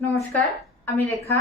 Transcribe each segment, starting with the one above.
নমস্কার, আমি রেখা।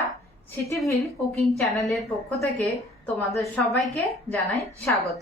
সিটিভিল কুকিং চ্যানেলের পক্ষ থেকে তোমাদের সবাইকে জানাই স্বাগত।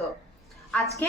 আজকে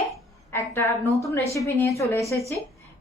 একটা নতুন রেসিপি নিয়ে চলে এসেছি।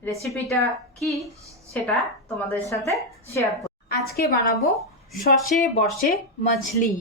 রেসিপিটা কি সেটা তোমাদের সাথে শেয়ার করব। আজকে বানাবো সসে বসে মাছলি।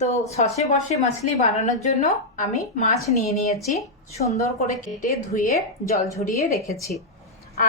তো সসে বসে মাছলি বানানোর জন্য আমি মাছ নিয়ে নিয়েছি, সুন্দর করে কেটে ধুয়ে জল ঝরিয়ে রেখেছি।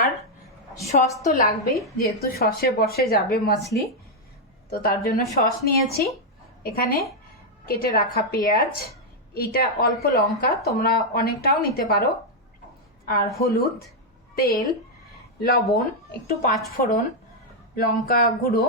আর সস তো লাগবেই, যেহেতু সসে বসে যাবে মাছলি, তো তার জন্য সস নিয়েছি। এখানে কেটে রাখা পেঁয়াজ, এটা অল্প লঙ্কা, তোমরা অনেকটাও নিতে পারো, আর হলুদ, তেল, লবণ, একটু পাঁচফোড়ন, লঙ্কা গুঁড়ো,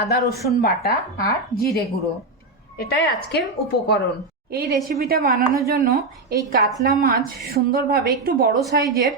আদা রসুন বাটা আর জিরে গুঁড়ো। এটাই আজকের উপকরণ। এই রেসিপিটা বানানোর জন্য এই কাতলা মাছ সুন্দরভাবে একটু বড় সাইজের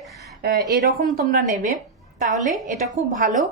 এরকম তোমরা নেবে, তাহলে এটা খুব ভালো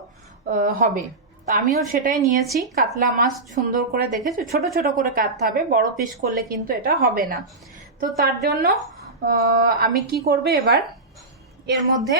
হবে। তো আমিও সেটাই নিয়েছি। কাতলা মাছ সুন্দর করে দেখেছো, ছোট ছোট করে কাটতে হবে, বড় পিস করলে কিন্তু এটা হবে না। তো তার জন্য আমি কি করবে, এবার এর মধ্যে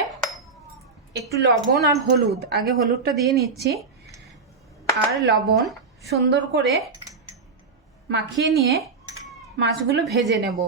একটু লবণ আর হলুদ, আগে হলুদটা দিয়ে নিচ্ছি, আর লবণ সুন্দর করে মাখিয়ে নিয়ে মাছগুলো ভেজে নেব।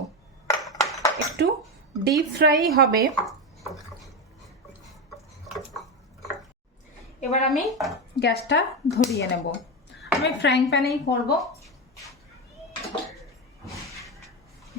একটু ডিপ ফ্রাই হবে। এবার আমি গ্যাসটা ধরিয়ে নেব। আমি ফ্রাইং প্যানেই করব।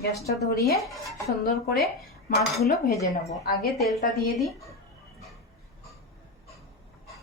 গ্যাসটা ধরিয়ে সুন্দর করে মাছগুলো ভেজে নেব। আগে তেলটা দিয়ে দিই,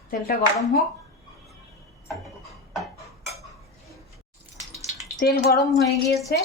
তেলটা গরম হোক। তেল গরম হয়ে গিয়েছে,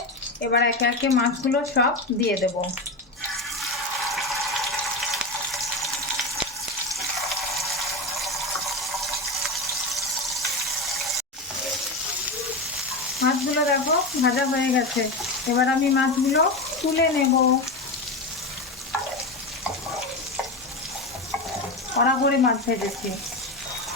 এবার একে একে মাছগুলো সব দিয়ে দেব। মাছগুলো দেখো ভাজা হয়ে গেছে। এবার আমি মাছগুলো তুলে নেব। কড়া করে মাছ ভেজেছি।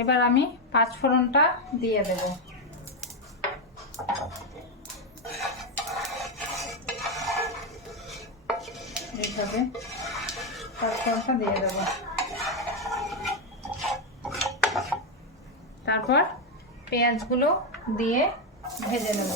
এবার আমি পাঁচফোড়নটা দিয়ে দেব। এইভাবে পাঁচফোড়নটা দিয়ে দেব। তারপর পেঁয়াজগুলো দিয়ে ভেজে নেব।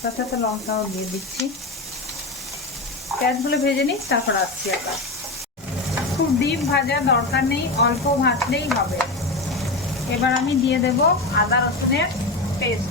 তার সাথে লঙ্কাও দিয়ে দিচ্ছি। পেঁয়াজগুলো ভেজে নিই, তারপর আসছি আবার। খুব ডিপ ভাজা দরকার নেই, অল্প ভাজলেই হবে। এবার আমি দিয়ে দেব আদা রসুনের পেস্ট।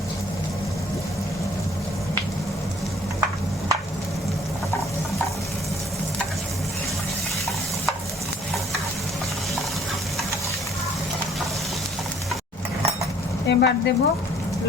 এবার দেব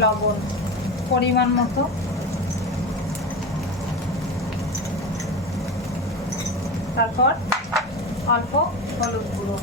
লবণ পরিমাণ মতো, তারপর অল্প হলুদ গুঁড়ো,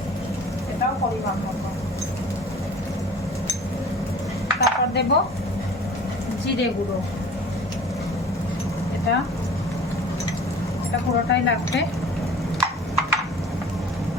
এটাও পরিমাণ মতো, তারপর দেব জিরে গুঁড়ো, এটা পুরোটাই লাগবে,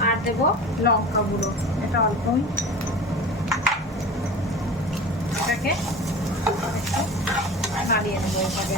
আর দেব লঙ্কা গুঁড়ো, এটা অল্পই। এটাকে নাড়িয়ে নেবো এইভাবে।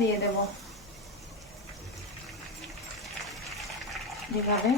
দিয়ে দেব যেভাবে।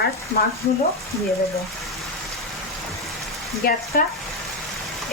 আর মাছগুলো দিয়ে দেব। গ্যাসটা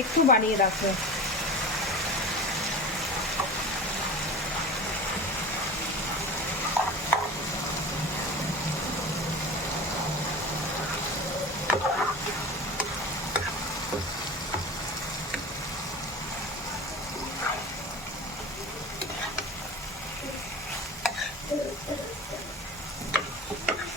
একটু বাড়িয়ে রাখবো।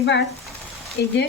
এবার এই যে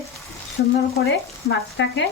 সুন্দর করে মাছটাকে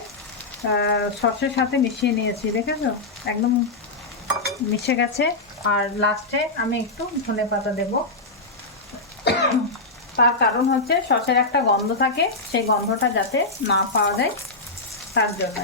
সসের সাথে মিশিয়ে নিয়েছি, দেখেছো একদম মিশে গেছে। আর লাস্টে আমি একটু ধনেপাতা দেব। তার কারণ হচ্ছে সসের একটা গন্ধ থাকে, সেই গন্ধটা যাতে না পাওয়া যায় তার জন্য।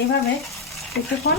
এইভাবে কিছুক্ষণ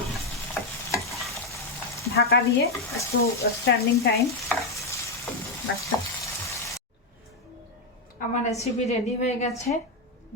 ঢাকা দিয়ে একটু স্ট্যান্ডিং টাইম রাখতে। আমার রেসিপি রেডি হয়ে গেছে,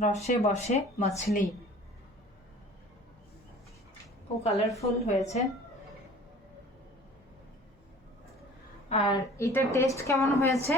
রসে বসে মাছলি। খুব কালারফুল হয়েছে। আর এটার টেস্ট কেমন হয়েছে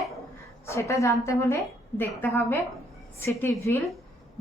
সেটা জানতে হলে দেখতে হবে সিটিভিল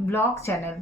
ব্লগ চ্যানেল।